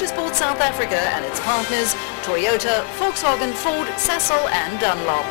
Motorsport South Africa and its partners Toyota, Volkswagen, Ford, Sasol and Dunlop.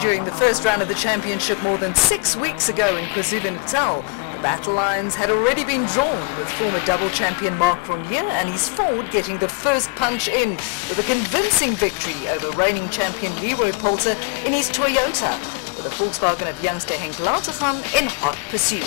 During the first round of the championship more than 6 weeks ago in KwaZulu-Natal, the battle lines had already been drawn, with former double champion Mark Cronje and his Ford getting the first punch in with a convincing victory over reigning champion Leroy Poulter in his Toyota, with the Volkswagen of youngster Henk Lateghan in hot pursuit.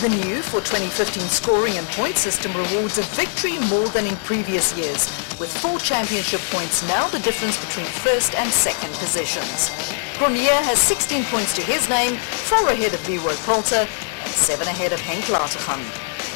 The new for 2015 scoring and point system rewards a victory more than in previous years, with 4 championship points now the difference between first and second positions. Cronje has 16 points to his name, 4 ahead of Leroy Poulter and 7 ahead of Henk Lateghan.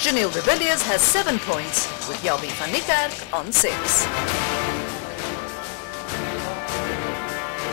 Janelle de Villiers has 7 points, with Jabi van Niekerk on 6.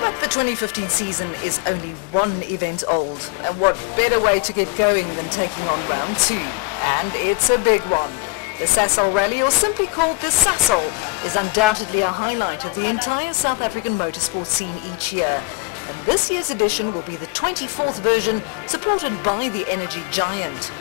But the 2015 season is only one event old, and what better way to get going than taking on round 2? And it's a big one. The Sasol Rally, or simply called the Sasol, is undoubtedly a highlight of the entire South African motorsport scene each year. And this year's edition will be the 24th version, supported by the energy giant.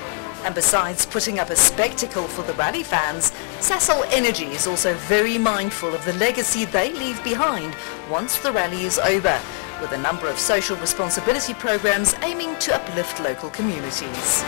And besides putting up a spectacle for the rally fans, Sasol Energy is also very mindful of the legacy they leave behind once the rally is over, with a number of social responsibility programs aiming to uplift local communities.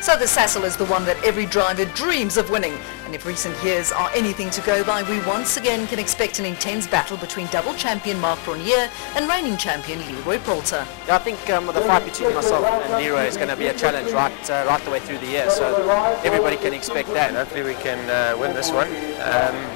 So the Sasol is the one that every driver dreams of winning, and if recent years are anything to go by, we once again can expect an intense battle between double champion Mark Cronje and reigning champion Leroy Poulter. Yeah, I think the fight between myself and Leroy is going to be a challenge right the way through the year, so everybody can expect that. Hopefully we can win this one,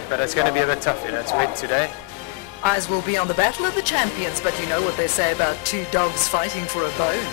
but it's going to be a bit tough, it's wet today. Eyes will be on the battle of the champions, but you know what they say about 2 dogs fighting for a bone.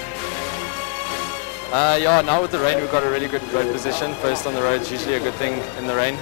Yeah, now with the rain we've got a really good road position. First on the road is usually a good thing in the rain.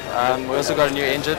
We also got a new engine,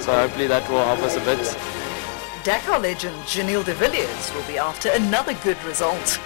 so hopefully that will help us a bit. Dakar legend Janelle de Villiers will be after another good result.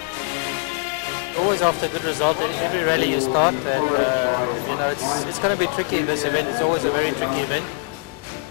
Always after a good result, every rally you start, and it's going to be tricky in this event. It's always a very tricky event.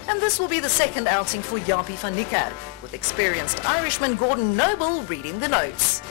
And this will be the second outing for Jabi van Niekerk, with experienced Irishman Gordon Noble reading the notes.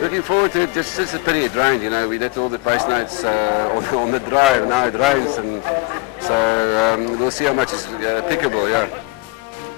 Looking forward to it. Just a pity it rained, we did all the pace notes on the drive, now it rains, and so we'll see how much is pickable, yeah.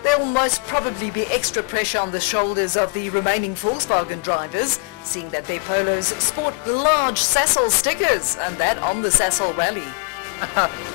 There will most probably be extra pressure on the shoulders of the remaining Volkswagen drivers, seeing that their polos sport large Sasol stickers, and that on the Sasol Rally.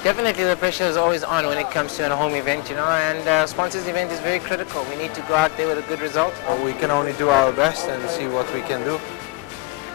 Definitely the pressure is always on when it comes to a home event, and sponsors event is very critical. We need to go out there with a good result. We can only do our best and see what we can do.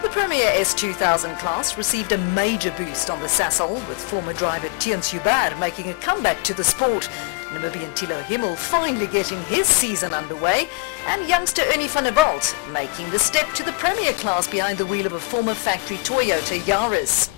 The Premier S2000 class received a major boost on the Sasol, with former driver Theuns Huber making a comeback to the sport, Namibian Thilo Himmel finally getting his season underway, and youngster Ernie van der Walt making the step to the Premier class behind the wheel of a former factory Toyota Yaris.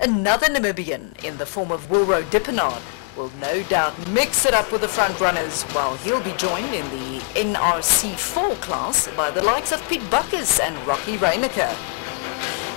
Another Namibian, in the form of Wilro Dippenard, will no doubt mix it up with the front runners, while he'll be joined in the NRC4 class by the likes of Piet Bakkes and Rocky Reinecker.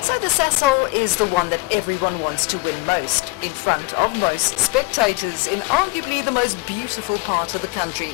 So the Sasol is the one that everyone wants to win most, in front of most spectators, in arguably the most beautiful part of the country,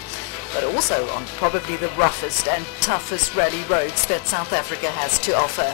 but also on probably the roughest and toughest rally roads that South Africa has to offer.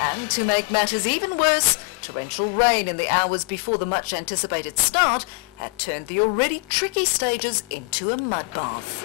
And to make matters even worse, torrential rain in the hours before the much-anticipated start had turned the already tricky stages into a mud bath.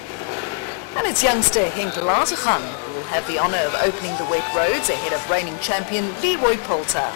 And it's youngster Henk Lateghan who will have the honour of opening the wet roads ahead of reigning champion Leroy Poulter.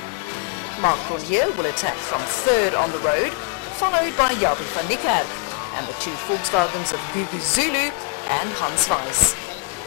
Mark Cronje will attack from third on the road, followed by Jabi van Niekerk and the 2 Volkswagens of Gugu Zulu and Hans Weiss.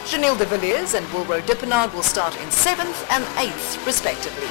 Janelle de Villiers and Wilro Dippenard will start in 7th and 8th respectively.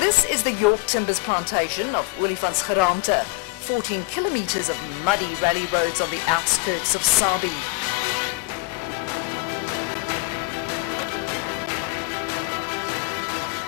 This is the York Timbers plantation of Olifants 14 kilometres of muddy rally roads on the outskirts of Sabi.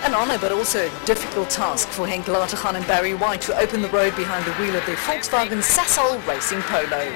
An honour but also a difficult task for Henk Latergan and Barry White to open the road behind the wheel of their Volkswagen Sasol Racing Polo.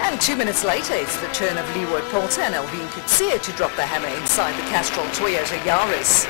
And 2 minutes later, it's the turn of Leroy Poulter and Alvin Coetzee to drop the hammer inside the Castrol Toyota Yaris.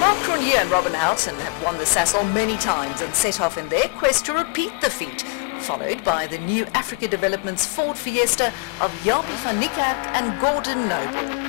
Mark Cronje and Robin Houghton have won the Sasol many times and set off in their quest to repeat the feat, followed by the new Africa Developments Ford Fiesta of Japie van Niekerk and Gordon Noble.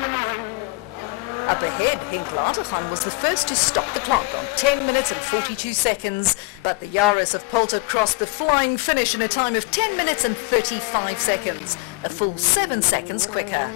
Up ahead, Henk Latergan was the first to stop the clock on 10 minutes and 42 seconds, but the Yaris of Poulter crossed the flying finish in a time of 10 minutes and 35 seconds, a full 7 seconds quicker.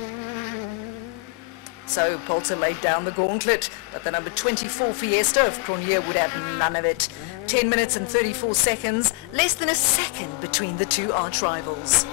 So Poulter laid down the gauntlet, but the number 24 Fiesta of Cronje would have none of it. 10 minutes and 34 seconds, less than a second between the two arch-rivals.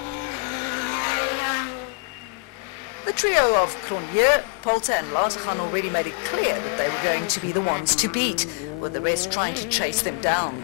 The trio of Cronje, Poulter and Latergan already made it clear that they were going to be the ones to beat, with the rest trying to chase them down.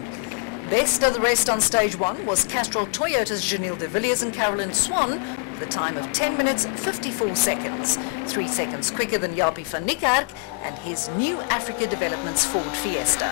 Best of the rest on stage one was Castrol Toyota's Janelle de Villiers and Caroline Swan, with a time of 10 minutes 54 seconds, 3 seconds quicker than Japie van Niekerk and his new Africa Developments Ford Fiesta.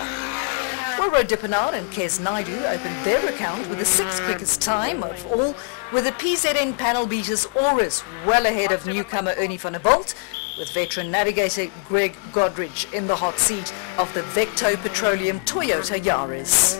Wilro Dippenaar and Kes Naidu opened their account with the 6th quickest time of all, with the PZN panel beaters Auris well ahead of newcomer Ernie van der Bolt, with veteran navigator Greg Godridge in the hot seat of the Vecto Petroleum Toyota Yaris.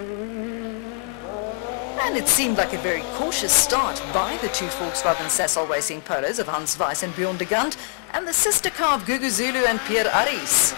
And it seemed like a very cautious start by the two Volkswagen Sasol Racing Polos of Hans Weiss and Bjorn de Gant and the sister car of Gugu Zulu and Pierre Aris.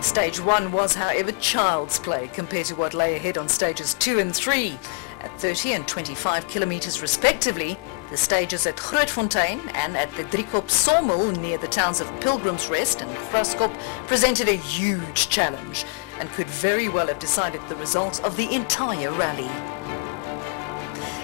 Stage 1 was, however, child's play compared to what lay ahead on stages 2 and 3. At 30 and 25 kilometers respectively, the stages at Grootfontein and at the Driekop sawmill near the towns of Pilgrim's Rest and Graskop presented a huge challenge and could very well have decided the result of the entire rally.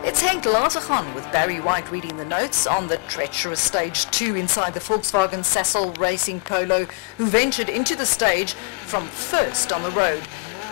It's Henk Latergan with Barry White reading the notes on the treacherous stage 2 inside the Volkswagen Sasol Racing Polo, who ventured into the stage from first on the road,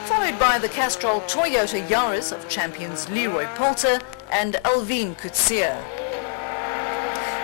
followed by the Castrol Toyota Yaris of champions Leroy Poulter and Alvin Coetzee.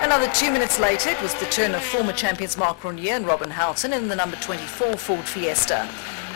Another 2 minutes later, it was the turn of former champions Mark Cronje and Robin Houghton in the number 24 Ford Fiesta.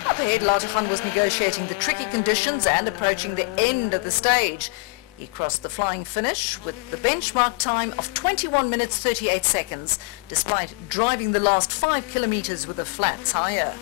Up ahead, Latergan was negotiating the tricky conditions and approaching the end of the stage. He crossed the flying finish with the benchmark time of 21 minutes 38 seconds, despite driving the last 5 kilometers with a flat tire.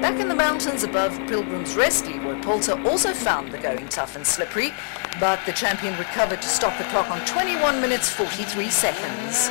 Back in the mountains above Pilgrim's Rest, Leroy Poulter also found the going tough and slippery, but the champion recovered to stop the clock on 21 minutes 43 seconds.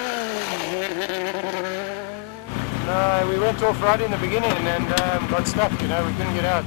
We went off right in the beginning and got stuck, we couldn't get out.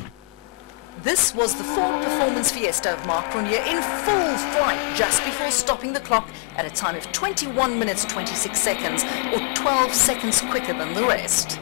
This was the Ford Performance Fiesta of Mark Cronje in full flight just before stopping the clock at a time of 21 minutes 26 seconds, or 12 seconds quicker than the rest.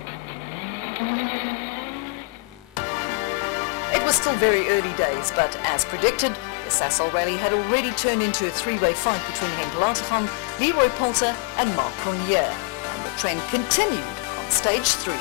It was still very early days, but as predicted, the Sasol Rally had already turned into a three-way fight between Henk Latergan, Leroy Poulter and Mark Cronje, and the trend continued on stage 3.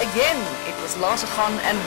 Again, it was Latergan and